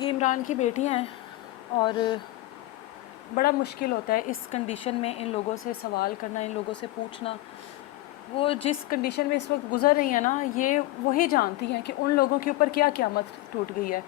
ये इमरान की बेटियां हैं और बड़ा मुश्किल होता है इस कंडीशन में इन लोगों से सवाल करना, इन लोगों से पूछना। वो जिस कंडीशन में इस वक्त गुजर रही हैं ना, ये वही जानती हैं कि उन लोगों के ऊपर क्या क़यामत टूट गई है।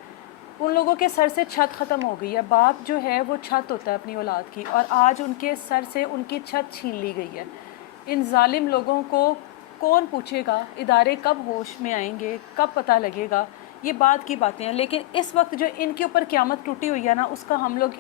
उन लोगों के सर से छत ख़त्म हो गई है। बाप जो है वो छत होता है अपनी औलाद की, और आज उनके सर से उनकी छत छीन ली गई है। इन जालिम लोगों को कौन पूछेगा? इदारे कब होश में आएंगे, कब पता लगेगा? ये बात की बातें हैं, लेकिन इस वक्त जो इनके ऊपर क़यामत टूटी हुई है ना, उसका हम लोग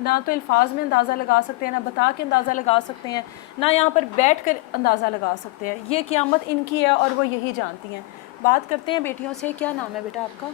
ना तो अल्फाज में अंदाज़ा लगा सकते हैं, ना बता के अंदाज़ा लगा सकते हैं, ना यहाँ पर बैठ कर अंदाज़ा लगा सकते हैं। ये क़यामत इनकी है और वो यही जानती हैं। बात करते हैं बेटियों से। क्या नाम है बेटा आपका?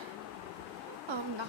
आमना।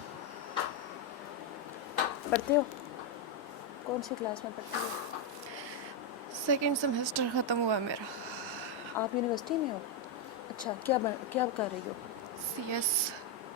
पढ़ते हो? कौन सी क्लास में पढ़ती हो? सेकंड सेमेस्टर ख़त्म हुआ मेरा। आप यूनिवर्सिटी में हो? अच्छा, क्या कर रही हो? सीएस।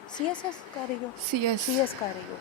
सीएसएस कर रही हो? सीएस। सीएस कर रही हो?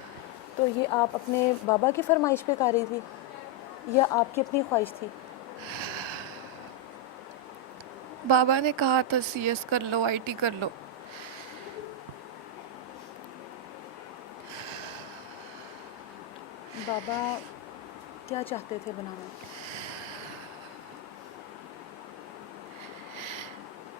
तो ये आप अपने बाबा की फरमाइश पे कर रही थी या आपकी अपनी ख्वाहिश थी? बाबा ने कहा था सीएस कर लो, आईटी कर लो। बाबा क्या चाहते थे बनाना?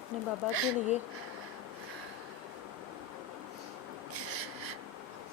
अपने बाबा के लिए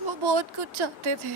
वो बहुत कुछ चाहते थे।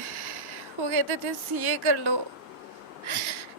वो कहते थे सीए कर लो,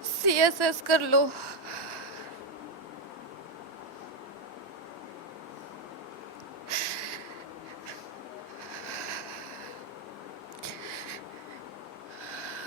सीएसएस कर लो।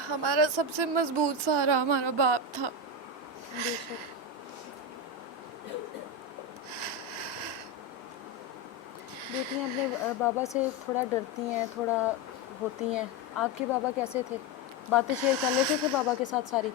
हमारा सबसे मजबूत सहारा हमारा बाप था। बेशक। बेटियां अपने बाबा से थोड़ा डरती हैं, थोड़ा होती हैं। आपके बाबा कैसे थे? बातें शेयर कर लेते थे बाबा के साथ सारी?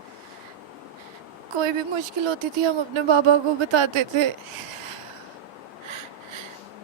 कोई भी मुश्किल होती थी हम अपने बाबा को बताते थे।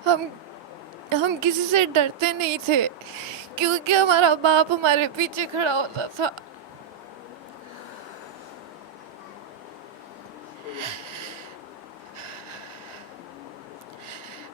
हम हम किसी से डरते नहीं थे क्योंकि हमारा बाप हमारे पीछे खड़ा होता था।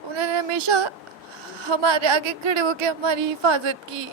उन्होंने हमेशा हमारे आगे खड़े होकर हमारी हिफाजत की,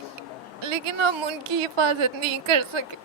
लेकिन हम उनकी हिफाजत नहीं कर सके।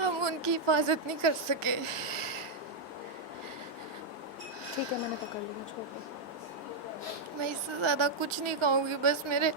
हम उनकी हिफाजत नहीं कर सके। ठीक है, मैंने पकड़ लिया, छोड़ दो। मैं इससे ज़्यादा कुछ नहीं कहूँगी, बस मेरे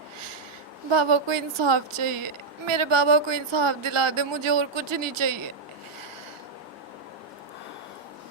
बाबा को इंसाफ चाहिए। मेरे बाबा को इंसाफ दिला दे, मुझे और कुछ नहीं चाहिए।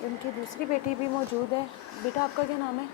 उनकी दूसरी बेटी भी मौजूद है। बेटा आपका क्या नाम है?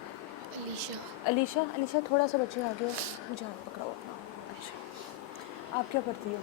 अलीशा। अलीशा। अलीशा थोड़ा सा बच्चे आगे हो, मुझे हाथ पकड़ाओ अपना। अच्छा, आप क्या पढ़ती हो?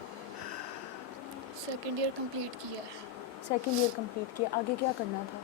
सेकेंड ईयर कंप्लीट किया है। सेकंड ईयर कंप्लीट किया। आगे क्या करना था?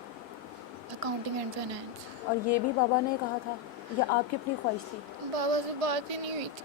Accounting and finance. और ये भी बाबा ने कहा था या आपकी अपनी ख्वाहिश थी? बाबा से बात ही नहीं हुई थी।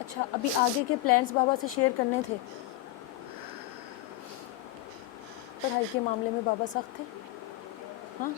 अच्छा, अभी आगे के प्लान्स बाबा से शेयर करने थे? पढ़ाई के मामले में बाबा सख्त थे? हाँ?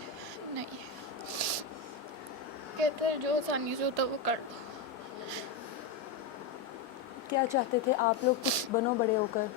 नहीं, कहते हैं जो आसानी से होता वो कर लो। क्या चाहते थे आप लोग? कुछ बनो बड़े होकर,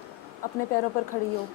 अपने पैरों पर खड़ी हो,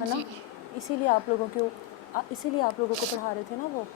है ना? जी। इसीलिए आप लोगों को पढ़ा रहे थे ना वो,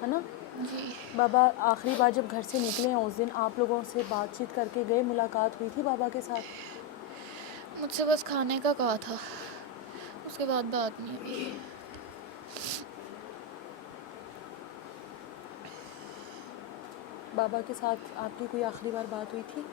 है ना? जी। बाबा आखिरी बार जब घर से निकले हैं उस दिन आप लोगों से बातचीत करके गए, मुलाकात हुई थी बाबा के साथ? मुझसे बस खाने का कहा था, उसके बाद बात नहीं हुई। बाबा के साथ आपकी कोई आखिरी बार बात हुई थी?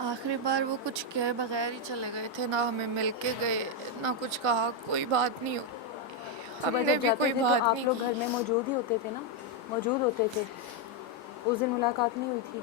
आखिरी बार वो कुछ कहे बगैर ही चले गए थे, ना हमें मिल के गए, ना कुछ कहा, कोई बात नहीं हुई। सुबह हमने जब भी जाते कोई थे तो बात आप नहीं लोग की। घर में मौजूद ही होते थे ना? मौजूद होते थे। उस दिन मुलाकात नहीं हुई थी?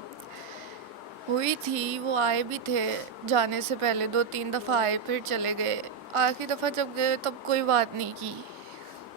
हुई थी, वो आए भी थे। जाने से पहले 2-3 दफ़ा आए, फिर चले गए। आखिरी दफ़ा जब गए तब कोई बात नहीं की,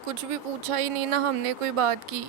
कुछ भी पूछा ही नहीं, ना हमने कोई बात की।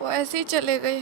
वो ऐसे ही चले गए।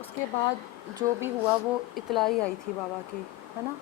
उसके बाद जो भी हुआ वो इतला ही आई थी बाबा की, है ना,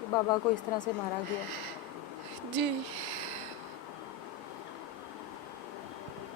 कि बाबा को इस तरह से मारा गया। जी।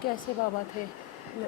कैसे बाबा थे?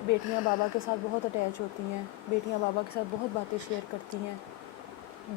बेटियां बाबा के साथ बहुत अटैच होती हैं, बेटियां बाबा के साथ बहुत बातें शेयर करती हैं,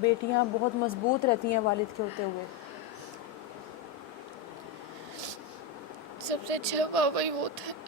बेटियां बहुत मजबूत रहती हैं वालिद के होते हुए। सबसे अच्छा बाबा ही वो थे।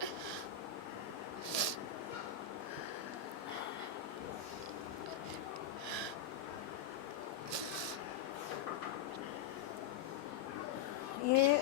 ये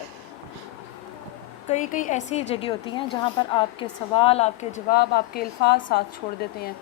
कई कई ऐसी जगह होती हैं जहाँ पर आपके सवाल, आपके जवाब, आपके अल्फाज साथ छोड़ देते हैं।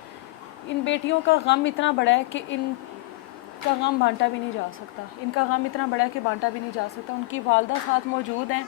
इन बेटियों का गम इतना बड़ा है कि इनका गम बांटा भी नहीं जा सकता, इनका गम इतना बड़ा है कि बांटा भी नहीं जा सकता। उनकी वालदा साथ मौजूद हैं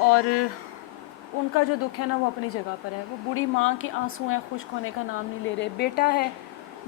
और उनका जो दुख है ना वो अपनी जगह पर है। वो बूढ़ी माँ के आंसू हैं, खुश्क होने का नाम नहीं ले रहे। बेटा है,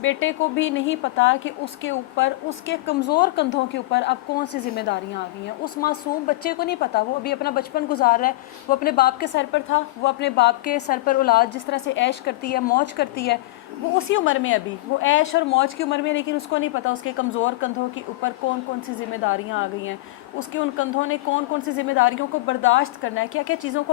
बेटे को भी नहीं पता कि उसके ऊपर, उसके कमज़ोर कंधों के ऊपर अब कौन सी जिम्मेदारियां आ गई हैं। उस मासूम बच्चे को नहीं पता, वो अभी अपना बचपन गुजार रहा है। वो अपने बाप के सर पर था, वो अपने बाप के सर पर औलाद जिस तरह से ऐश करती है, मौज करती है, वो उसी उम्र में अभी वो ऐश और मौज की उम्र में, लेकिन उसको नहीं पता उसके कमज़ोर कंधों के ऊपर कौन कौन सी जिम्मेदारियां आ गई हैं। उसके उन कंधों ने कौन कौन सी जिम्मेदारियों को बर्दाश्त करना है, क्या क्या चीज़ों को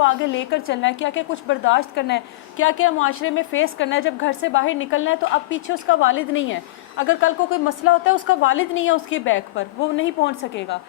आगे लेकर चलना है, क्या क्या कुछ बर्दाश्त करना है, क्या क्या माशरे में फ़ेस करना है। जब घर से बाहर निकलना है तो अब पीछे उसका वालिद नहीं है। अगर कल को कोई मसला होता है, उसका वालिद नहीं है उसके बैक पर, वो नहीं पहुंच सकेगा।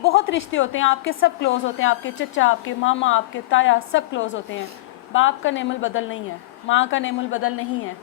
बहुत रिश्ते होते हैं आपके, सब क्लोज़ होते हैं, आपके चचा, आपके मामा, आपके ताया, सब क्लोज़ होते हैं। बाप का नेमुल बदल नहीं है, माँ का नेमुल बदल नहीं है।